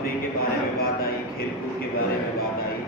تفریح کے بارے میں بات آئی، کھیل کود کے بارے میں بات آئی.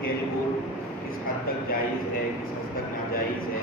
کھیل کود کس حد تک جائز ہے، کس حد تک ناجائز ہے،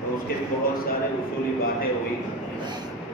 تو اس کے بہت سارے اصولی باتیں ہوئی.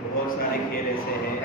بہت سارے کھیل ایسے ہیں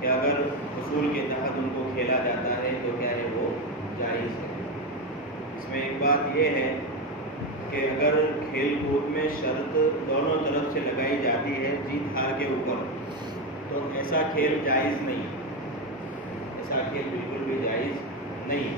کہ اگر اصول کے تحت ان کو کھیلا جاتا ہے تو کیا ہے وہ جائز ہے. اس میں ایک بات یہ ہے کہ اگر کھیل کود میں شرط دونوں طرف سے لگائی جاتی ہے جیت ہار کے اوپر، تو ایسا کھیل جائز نہیں. ایسا کھیل بالکل بھی جائز نہیں.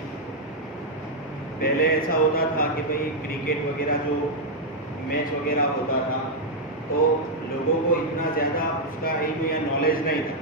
پہلے ایسا ہوتا تھا کہ بھئی کرکٹ وغیرہ جو میچ وغیرہ ہوتا تھا تو لوگوں کو اتنا زیادہ اس کا علم یا نالج نہیں تھا.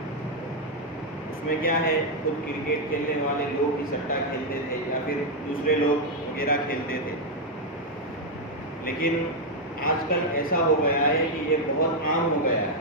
اس میں کیا ہے، خود کرکٹ کھیلنے والے لوگ ہی سٹا کھیلتے تھے یا پھر دوسرے لوگ وغیرہ کھیلتے تھے. لیکن آج کل ایسا ہو گیا ہے کہ یہ بہت عام ہو گیا ہے،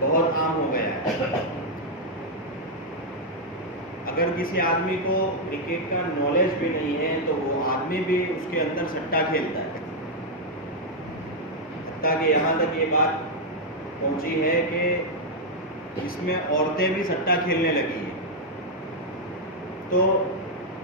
بہت عام ہو گیا ہے. اگر کسی آدمی کو کرکٹ کا نالج بھی نہیں ہے تو وہ آدمی بھی اس کے اندر سٹا کھیلتا ہے. حتیٰ کہ یہاں تک یہ بات پہنچی ہے کہ اس میں عورتیں بھی سٹا کھیلنے لگی ہیں. تو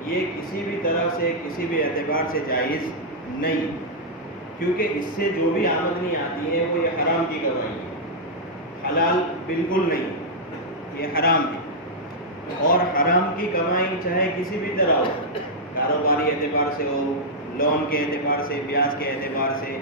یہ کسی بھی طرح سے، کسی بھی اعتبار سے جائز نہیں، کیونکہ اس سے جو بھی آمدنی آتی ہے وہ یہ حرام کی کمائی ہے، حلال بالکل نہیں، یہ حرام ہے. اور حرام کی کمائی چاہے کسی بھی طرح ہو، کاروباری اعتبار سے ہو، لون کے اعتبار سے، بیاج کے اعتبار سے،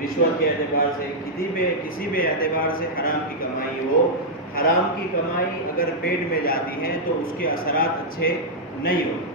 رشوت کے اعتبار سے، کسی بھی اعتبار سے حرام کی کمائی ہو. حرام کی کمائی اگر پیٹ میں جاتی ہے تو اس کے اثرات اچھے نہیں ہوتے.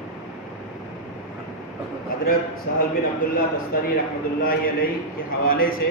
حضرت سہل بن عبداللہ تستری رحمۃ اللہ علیہ کے حوالے سے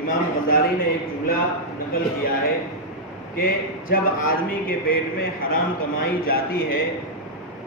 امام غزالی نے ایک جملہ نقل کیا ہے کہ جب آدمی کے پیٹ میں حرام کمائی جاتی ہے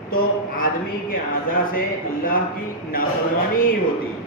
تو آدمی کے اعضاء سے اللہ کی نافرمانی ہی ہوتی ہے.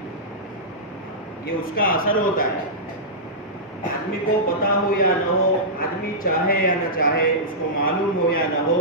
یہ اس کا اثر ہوتا ہے. آدمی کو پتہ ہو یا نہ ہو، آدمی چاہے یا نہ چاہے، اس کو معلوم ہو یا نہ ہو،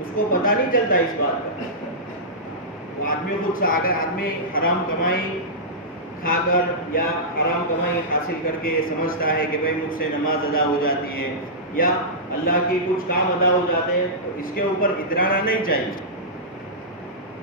اس کو پتہ نہیں چلتا اس بات کا. وہ آدمی خود سے اگر آدمی حرام کمائی کھا کر یا حرام کمائی حاصل کر کے سمجھتا ہے کہ بھئی مجھ سے نماز ادا ہو جاتی ہے یا اللہ کی کچھ کام ادا ہو جاتے ہیں، تو اس کے اوپر اترانا نہیں چاہیے،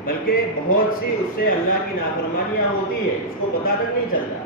بلکہ بہت سی اس سے اللہ کی نافرمانیاں ہوتی ہے، اس کو پتہ تک نہیں چلتا.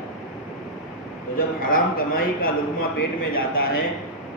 تو جب حرام کمائی کا لقمہ پیٹ میں جاتا ہے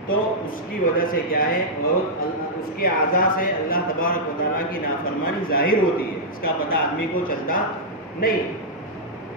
تو اس کی وجہ سے کیا ہے، اس کے اعضاء سے اللہ تبارک و تعالیٰ کی نافرمانی ظاہر ہوتی ہے. اس کا پتہ آدمی کو چلتا نہیں.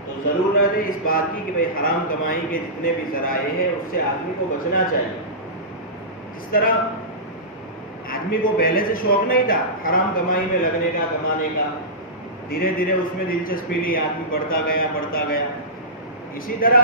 تو ضرورت ہے اس بات کی کہ بھئی حرام کمائی کے جتنے بھی ذرائع ہیں اس سے آدمی کو بچنا چاہیے. جس طرح آدمی کو پہلے سے شوق نہیں تھا حرام کمائی میں لگنے کا، کمانے کا، دھیرے دھیرے اس میں دلچسپی لی، آدمی پڑھتا گیا. اسی طرح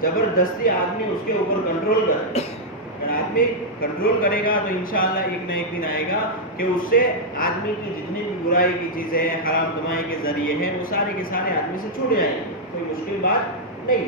زبردستی آدمی اس کے اوپر کنٹرول کرے. اگر آدمی کنٹرول کرے گا تو انشاءاللہ ایک نہ ایک دن آئے گا کہ اس سے آدمی کی جتنی بھی برائی کی چیزیں ہیں، حرام کمائی کے ذریعے ہیں، وہ سارے کے سارے آدمی سے چھوٹ جائیں گے. کوئی مشکل بات نہیں.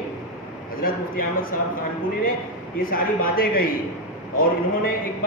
حضرت مفتی احمد صاحب خانپوری نے یہ ساری باتیں کہی اور انہوں نے ایک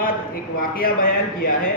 واقعہ بیان کیا ہے،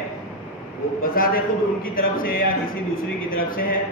وہ بذات خود ان کی طرف سے یا کسی دوسری کی طرف سے ہے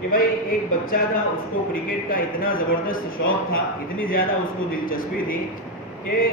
کہ بھائی ایک بچہ تھا، اس کو کرکٹ کا اتنا زبردست شوق تھا، اتنی زیادہ اس کو دلچسپی تھی کہ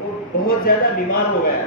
وہ بہت زیادہ بیمار ہو گیا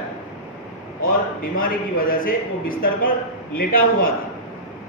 اور بیماری کی وجہ سے وہ بستر پر لیٹا ہوا تھا.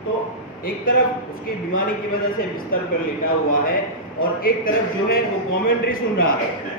تو ایک طرف اس کی بیماری کی وجہ سے بستر پر لیٹا ہوا ہے اور ایک طرف جو ہے وہ کامنٹری سن رہا تھا.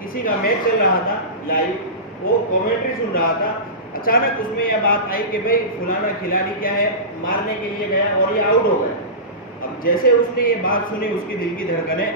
کسی کا میچ چل رہا تھا لائیو، وہ کامنٹری سن رہا تھا. اچانک اس میں یہ بات آئی کہ بھئی فلانا کھلاڑی کیا ہے، مارنے کے لیے گیا اور یہ آؤٹ ہو گیا. اب جیسے اس نے یہ بات سنی اس کی دل کی دھڑکنیں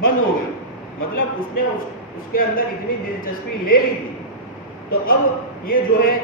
بند ہو گئی. مطلب اس نے اس کے اندر اتنی دلچسپی لے لی تھی. تو اب یہ جو ہے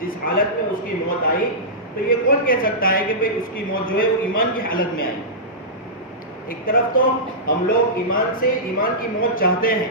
جس حالت میں اس کی موت آئی تو یہ کون کہہ سکتا ہے کہ بھئی اس کی موت جو ہے وہ ایمان کی حالت میں آئی. ایک طرف تو ہم لوگ ایمان کی موت چاہتے ہیں،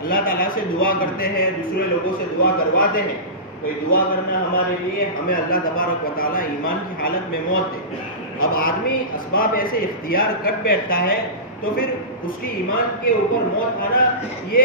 اللہ تعالیٰ سے دعا کرتے ہیں، دوسرے لوگوں سے دعا کرواتے ہیں. کوئی دعا کرنا ہمارے لیے، ہمیں اللہ تبارک و تعالیٰ ایمان کی حالت میں موت دے. اب آدمی اسباب ایسے اختیار کر بیٹھتا ہے تو پھر اس کی ایمان کے اوپر موت آنا یہ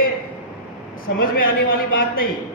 سمجھ میں آنے والی بات نہیں.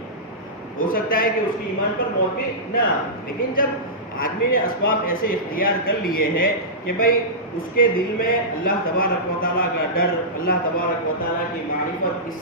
ہو سکتا ہے کہ اس کی ایمان پر موت بھی نہ آئے، لیکن جب آدمی نے اسباب ایسے اختیار کر لیے ہیں کہ بھائی اس کے دل میں اللہ تبارک و تعالیٰ کا ڈر، اللہ تبارک و تعالیٰ کی معرفت، اس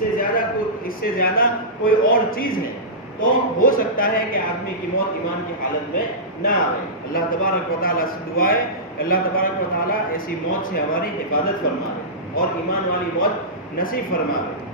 سے زیادہ کوئی اور چیز ہے، تو ہو سکتا ہے کہ آدمی کی موت ایمان کی حالت میں نہ آئے۔ اللہ تبارک و تعالیٰ سے دعا ہے اللہ تبارک و تعالیٰ ایسی موت سے ہماری حفاظت فرمائے اور ایمان والی موت نصیب فرمائے۔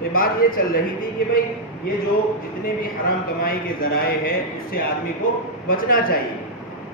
تو بات یہ چل رہی تھی کہ بھائی یہ جو جتنے بھی حرام کمائی کے ذرائع ہیں اس سے آدمی کو بچنا چاہیے۔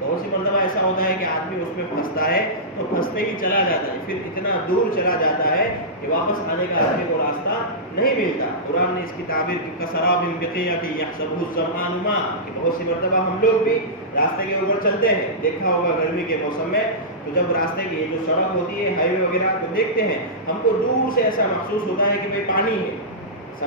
بہت سی مرتبہ ایسا ہوتا ہے کہ آدمی اس میں پھنستا ہے تو پھنستے ہی چلا جاتا ہے، پھر اتنا دور چلا جاتا ہے کہ واپس آنے کا آدمی کو راستہ نہیں ملتا۔ قرآن نے اس کی تعبیر کی کسراب بقیعۃ یحسبہ الظمآن ماء، کہ بہت سی مرتبہ ہم لوگ بھی راستے کے اوپر چلتے ہیں، دیکھا ہوگا گرمی کے موسم میں تو جب راستے کی یہ جو سڑک ہوتی ہے ہائی وے وغیرہ کو دیکھتے ہیں ہم کو دور سے ایسا محسوس ہوتا ہے کہ بھائی پانی ہے، ایسا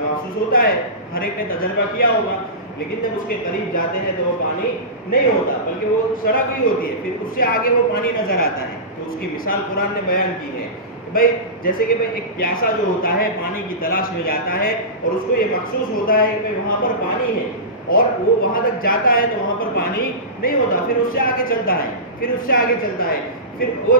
محسوس ہوتا ہے، ہر ایک نے تجربہ کیا ہوگا، لیکن جب اس کے قریب جاتے ہیں تو وہ پانی نہیں ہوتا بلکہ وہ سڑک ہی ہوتی ہے، پھر اس سے آگے وہ پانی نظر آتا ہے۔ تو اس کی مثال قرآن نے بیان کی ہے بھائی جیسے کہ بھائی ایک پیاسا جو ہوتا ہے پانی کی تلاش میں جاتا ہے اور اس کو یہ محسوس ہوتا ہے کہ وہاں پر پانی ہے اور وہ وہاں تک جاتا ہے تو وہاں پر پانی نہیں ہوتا، پھر اس سے آگے چلتا ہے، پھر اس سے آگے چلتا ہے، پھر وہ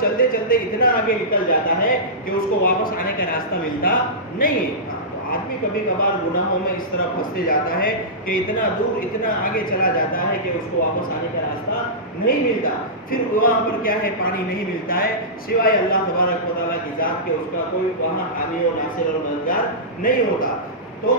چلتے چلتے اتنا آگے نکل جاتا ہے کہ اس کو واپس آنے کا راستہ ملتا نہیں ہے۔ آدمی کبھی کبھار گناہوں میں اس طرح پھنستے جاتا ہے کہ اتنا دور اتنا آگے چلا جاتا ہے کہ اس کو واپس آنے کا راستہ نہیں ملتا، پھر وہاں پر کیا ہے پانی نہیں ملتا ہے سوائے اللہ تبارک و تعالیٰ کی ذات کے، اس کا کوئی وہاں حامی اور ناصر اور مددگار نہیں ہوتا۔ تو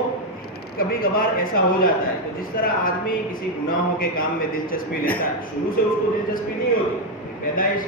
کبھی کبھار ایسا ہو جاتا ہے، تو جس طرح آدمی کسی گناہوں کے کام میں دلچسپی لیتا ہے، شروع سے اس کو دلچسپی نہیں ہوتی،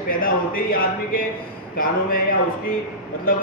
پیدا ہوتے ہی آدمی کے کانوں میں یا اس کی مطلب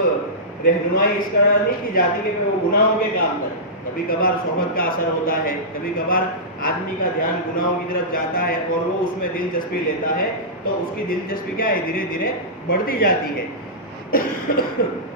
رہنمائی اس طرح نہیں کی جاتی کہ وہ گناہوں کے کام کرے۔ کبھی کبھار صحبت کا اثر ہوتا ہے، کبھی کبھار آدمی کا دھیان گناہوں کی طرف جاتا ہے اور وہ اس میں دلچسپی لیتا ہے تو اس کی دلچسپی کیا ہے دھیرے دھیرے بڑھتی جاتی ہے۔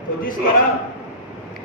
تو جس طرح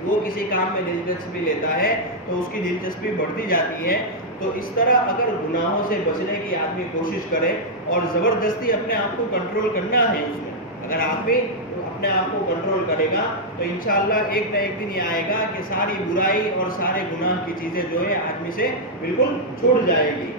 وہ کسی کام میں دلچسپی لیتا ہے تو اس کی دلچسپی بڑھتی جاتی ہے، تو اس طرح اگر گناہوں سے بچنے کی آدمی کوشش کرے اور زبردستی اپنے آپ کو کنٹرول کرنا ہے اس میں، اگر آدمی اپنے آپ کو کنٹرول کرے گا تو انشاءاللہ ایک نہ ایک دن یہ آئے گا کہ ساری برائی اور سارے گناہ کی چیزیں جو ہے آدمی سے بالکل چھوٹ جائے گی۔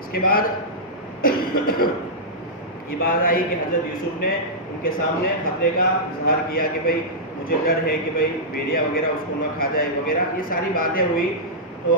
اس کے بعد یہ بات آئی کہ حضرت یوسف نے ان کے سامنے خطرے کا اظہار کیا کہ بھائی مجھے ڈر ہے کہ بھائی بھیڑیا وغیرہ اس کو نہ کھا جائے وغیرہ، یہ ساری باتیں ہوئی تو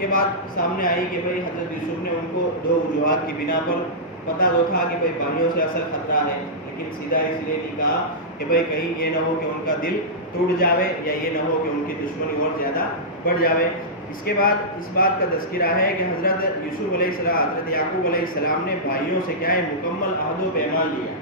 یہ بات سامنے آئی کہ بھائی حضرت یوسف نے ان کو دو وجوہات کی بنا پر پتہ تو تھا کہ بھائی بھائیوں سے اصل خطرہ ہے، لیکن سیدھا اس لیے نہیں کہا کہ بھائی کہیں یہ نہ ہو کہ ان کا دل ٹوٹ جاوے یا یہ نہ ہو کہ ان کی دشمنی اور زیادہ بڑھ جاوے۔ اس کے بعد اس بات کا تذکرہ ہے کہ حضرت یوسف علیہ السلام حضرت یعقوب علیہ السلام نے بھائیوں سے کیا ہے مکمل عہد و پیمان لیا۔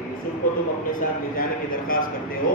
یوسف کو تم اپنے ساتھ لے جانے کی درخواست کرتے ہو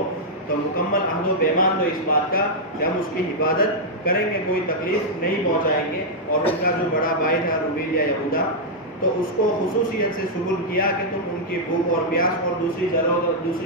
تو مکمل عہد و پیمان دو اس بات کا کہ ہم اس کی حفاظت کریں گے، کوئی تکلیف نہیں پہنچائیں گے۔ اور ان کا جو بڑا بھائی تھا روبیل یا یہودا تو اس کو خصوصیت سے سبل کیا کہ تم ان کی بھوک اور پیاس اور دوسری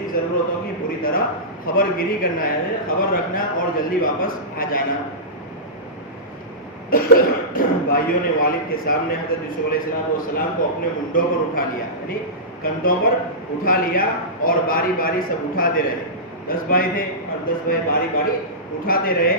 ضرورتوں کی پوری طرح خبر گیری کرنا ہے، خبر رکھنا اور جلدی واپس آ جانا۔ بھائیوں نے والد کے سامنے حضرت یوسف علیہ السلام کو اپنے منڈوں پر اٹھا لیا، یعنی کندھوں پر اٹھا لیا اور باری باری سب اٹھاتے رہے۔ 10 بھائی تھے اور 10 بھائی باری باری اٹھاتے رہے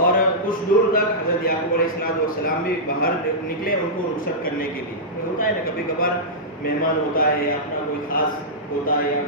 اور کچھ دور تک حضرت یعقوب علیہ السلام بھی باہر نکلے ان کو رخصت کرنے کے لیے۔ ہوتا ہے نا کبھی کبھار مہمان ہوتا ہے یا اپنا کوئی خاص ہوتا ہے یا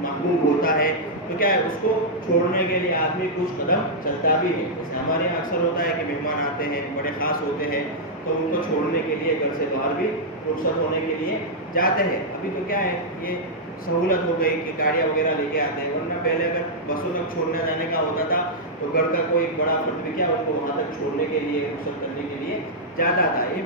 محبوب ہوتا ہے تو کیا ہے اس کو چھوڑنے کے لیے آدمی کچھ قدم چلتا بھی ہے۔ جیسے ہمارے یہاں اکثر ہوتا ہے کہ مہمان آتے ہیں بڑے خاص ہوتے ہیں تو ان کو چھوڑنے کے لیے گھر سے باہر بھی رخصت ہونے کے لیے جاتے ہیں۔ ابھی تو کیا ہے یہ سہولت ہو گئی کہ گاڑیاں وغیرہ لے کے آتے ہیں، ورنہ پہلے اگر بسوں تک چھوڑنے جانے کا ہوتا تھا تو گھر کا کوئی بڑا فرد بھی کیا ان کو وہاں تک چھوڑنے کے لیے رخصت کرنے کے لیے جاتا تھا۔ یہ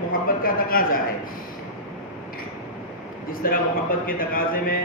محبت کا تقاضا ہے۔ جس طرح محبت کے تقاضے میں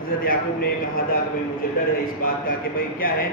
حضرت یعقوب نے کہا تھا کہ مجھے ڈر ہے اس بات کا کہ بھائی کیا ہے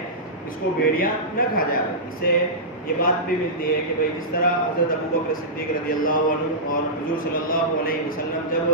اس کو بھیڑیا نہ کھا جائے، اس سے یہ بات بھی ملتی ہے کہ بھائی جس طرح حضرت ابوبکر صدیق رضی اللہ عنہ اور حضور صلی اللہ علیہ وسلم جب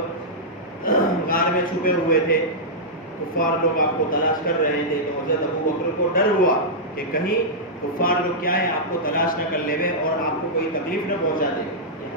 غار میں چھپے ہوئے تھے، کفار لوگ آپ کو تلاش کر رہے تھے تو حضرت ابوبکر کو ڈر ہوا کہ کہیں کفار لوگ کیا ہے آپ کو تلاش نہ کر لے اور آپ کو کوئی تکلیف نہ پہنچا دے۔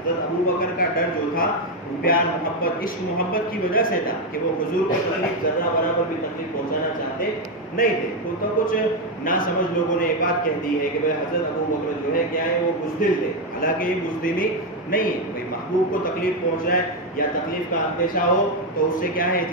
حضرت ابوبکر کا ڈر جو تھا وہ پیار محبت عشق محبت کی وجہ سے تھا کہ وہ حضور کو تکلیف ذرہ برابر بھی تکلیف پہنچانا چاہتے نہیں تھے. تو کچھ ناسمجھ لوگوں نے یہ بات کہہ دی ہے کہ بھائی حضرت ابو بکر جو ہے کیا ہے وہ بزدل تھے. حالانکہ یہ بزدلی نہیں ہے. بھائی محبوب کو تکلیف پہنچ جائے یا تکلیف کا اندیشہ ہو تو اس سے کیا ہے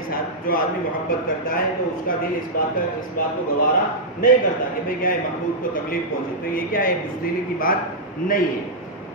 جو آدمی محبت کرتا ہے تو اس کا دل اس بات کو گوارا نہیں کرتا کہ بھائی کیا ہے محبوب کو تکلیف پہنچے. تو یہ کیا ہے بزدلی کی بات نہیں ہے.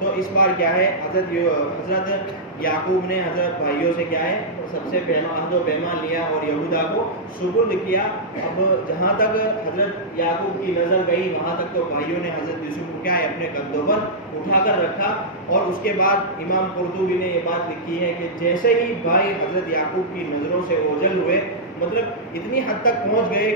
تو اس بار کیا ہے حضرت یعقوب نے حضرت بھائیوں سے کیا ہے سب سے عہد و پیمان لیا اور یہودا کو سپرد کیا. اب جہاں تک حضرت یعقوب کی نظر گئی وہاں تک تو بھائیوں نے حضرت یوسف کو کیا ہے اپنے کندھوں پر اٹھا کر رکھا. اور اس کے بعد امام قرطبی نے یہ بات لکھی ہے کہ جیسے ہی بھائی حضرت یعقوب کی نظروں سے اوجھل ہوئے, مطلب اتنی حد تک پہنچ گئے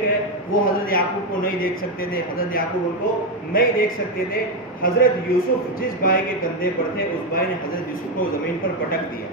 کہ وہ حضرت یعقوب کو نہیں دیکھ سکتے تھے, حضرت یعقوب ان کو نہیں دیکھ سکتے تھے. حضرت یوسف جس بھائی کے کندھے پر تھے اس بھائی نے حضرت یوسف کو زمین پر پٹک دیا.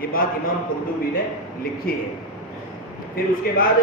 یہ بات امام قرطبی نے لکھی ہے. پھر اس کے بعد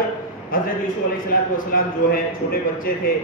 حضرت یوسف علیہ السلام جو ہے چھوٹے بچے تھے.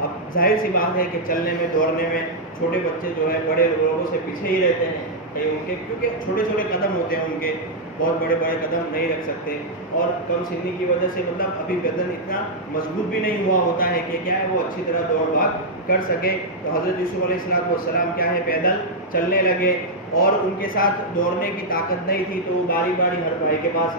اب ظاہر سی بات ہے کہ چلنے میں دوڑنے میں چھوٹے بچے جو ہے بڑے لوگوں سے پیچھے ہی رہتے ہیں ان کے, کیونکہ چھوٹے چھوٹے قدم ہوتے ہیں ان کے, بہت بڑے بڑے قدم نہیں رکھ سکتے. اور کم سنی کی وجہ سے مطلب ابھی بدن اتنا مضبوط بھی نہیں ہوا ہوتا ہے کہ کیا ہے وہ اچھی طرح دوڑ بھاگ کر سکے. تو حضرت یوسف علیہ السلام کیا ہے پیدل چلنے لگے اور ان کے ساتھ دوڑنے کی طاقت نہیں تھی. تو وہ باری باری ہر بھائی کے پاس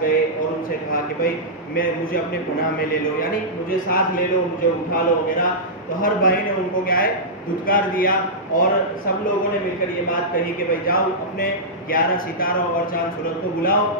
گئے اور ان سے کہا کہ بھائی مجھے اپنے پناہ میں لے لو, یعنی مجھے ساتھ لے لو, مجھے اٹھا لو وغیرہ. تو ہر بھائی نے ان کو کیا ہے دھتکار دیا اور سب لوگوں نے مل کر یہ بات کہی کہ بھائی جاؤ اپنے 11 ستاروں اور چاند سورج کو بلاؤ,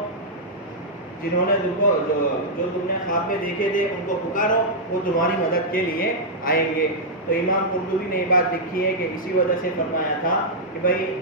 جنہوں نے جو تم نے خواب میں دیکھے تھے ان کو پکارو, وہ تمہاری مدد کے لیے آئیں گے. تو امام قرطبی نے یہ بات لکھی ہے کہ اسی وجہ سے فرمایا تھا کہ بھائی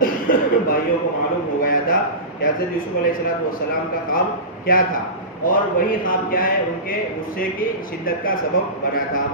بھائیوں کو معلوم ہو گیا تھا کہ حضرت یوسف علیہ السلام کا خواب کیا تھا, اور وہی خواب کیا ہے ان کے غصے کی شدت کا سبب بنا تھا.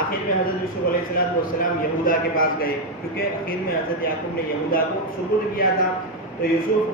آخر میں حضرت یوسف علیہ السلام یہودا کے پاس گئے, کیونکہ آخر میں حضرت یعقوب نے یہودا کو سپرد کیا تھا. تو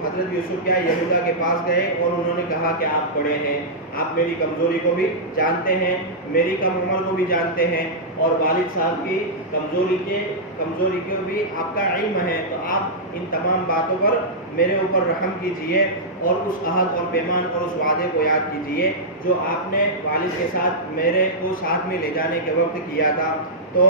حضرت یوسف کیا یہودا کے پاس گئے اور انہوں نے کہا کہ آپ بڑے ہیں, آپ میری کمزوری کو بھی جانتے ہیں, میری کم عمر کو بھی جانتے ہیں, اور والد صاحب کی کمزوری کو بھی آپ کا علم ہے. تو آپ ان تمام باتوں پر میرے اوپر رحم کیجئے اور اس عہد اور پیمان اور اس وعدے کو یاد کیجئے جو آپ نے والد کے ساتھ میرے کو ساتھ میں لے جانے کے وقت کیا تھا. تو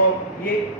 یہ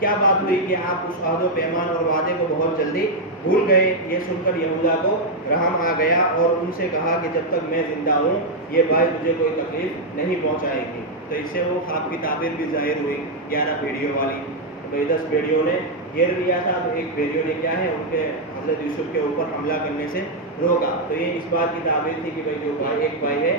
کیا بات ہوئی کہ آپ اس عہد و پیمان اور وعدے کو بہت جلدی بھول گئے. یہ سن کر یہودا کو رحم آ گیا اور ان سے کہا کہ جب تک میں زندہ ہوں یہ بھائی تجھے کوئی تکلیف نہیں پہنچائے گی. تو اس سے وہ خواب کی تعبیر بھی ظاہر ہوئی 11 بھیڑیوں والی. تو 10 بھیڑیوں نے گھیر لیا تھا, تو ایک بھیڑیوں نے کیا ہے ان کے حضرت یوسف کے اوپر حملہ کرنے سے روکا. تو یہ اس بات کی تعبیر تھی کہ بھائی جو ایک بھائی ہے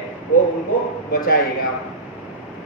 وہ ان کو بچائے گا.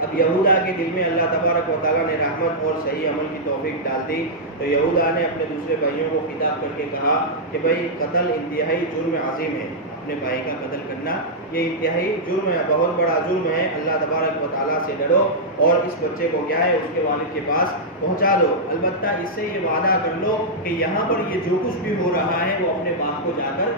اب یہودا کے دل میں اللہ تبارک و تعالیٰ نے رحمت اور صحیح عمل کی توفیق ڈال دی. تو یہودا نے اپنے دوسرے بھائیوں کو خطاب کر کے کہا کہ بھائی قتل انتہائی جرم عظیم ہے, اپنے بھائی کا قتل کرنا یہ انتہائی جرم ہے, بہت بڑا جرم ہے. اللہ تبارک و تعالیٰ سے ڈرو اور اس بچے کو کیا ہے اس کے والد کے پاس پہنچا دو. البتہ اس سے یہ وعدہ کر لو کہ یہاں پر یہ جو کچھ بھی ہو رہا ہے وہ اپنے باپ کو جا کر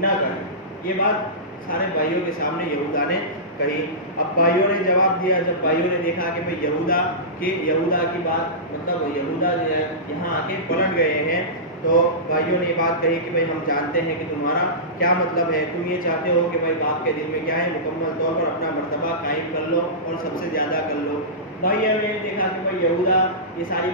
نہ کریں. یہ بات سارے بھائیوں کے سامنے یہودا نے کہی. اب بھائیوں نے جواب دیا, جب بھائیوں نے دیکھا کہ بھئی یہودا کی بات مطلب یہودا جو ہے یہاں آ کے پلٹ گئے ہیں, تو بھائیوں نے یہ بات کہی کہ بھئی ہم جانتے ہیں کہ تمہارا کیا مطلب ہے, تم یہ چاہتے ہو کہ بھئی باپ کے دل میں کیا ہے مکمل طور پر اپنا مرتبہ قائم کر لو اور سب سے زیادہ کر لو. بھائیوں نے دیکھا کہ بھئی یہودا یہ ساری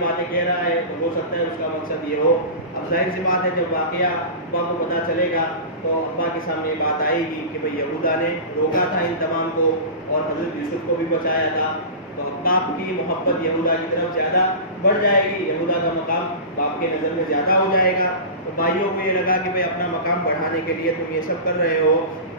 باتیں کہہ رہا ہے تو ہو سکتا ہے اس کا مقصد یہ ہو. اب ظاہر سی بات ہے جب واقعہ ابا کو پتہ چلے گا تو ابا کے سامنے یہ بات آئے گی کہ بھئی یہودا نے روکا تھا ان تمام کو اور حضرت یوسف کو بھی بچایا تھا. تو باپ کی محبت یہودا کی طرف زیادہ بڑھ جائے گی, یہودا کا مقام باپ کے نظر میں زیادہ ہو جائے گا. تو بھائیوں کو یہ لگا کہ بھئی اپنا مقام بڑھانے کے لیے تم یہ سب کر رہے ہو,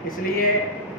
اس لیے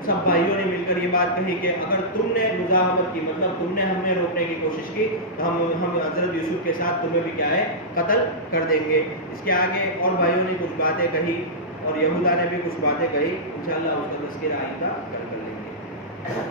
سب بھائیوں نے مل کر یہ بات کہی کہ اگر تم نے مزاحمت کی, مطلب تم نے ہمیں روکنے کی کوشش کی, تو ہم حضرت یوسف کے ساتھ تمہیں بھی کیا ہے قتل کر دیں گے. اس کے آگے اور بھائیوں نے کچھ باتیں کہی اور یہودا نے بھی کچھ باتیں کہی. انشاءاللہ اس کا تذکرہ آئندہ کر لیں گے.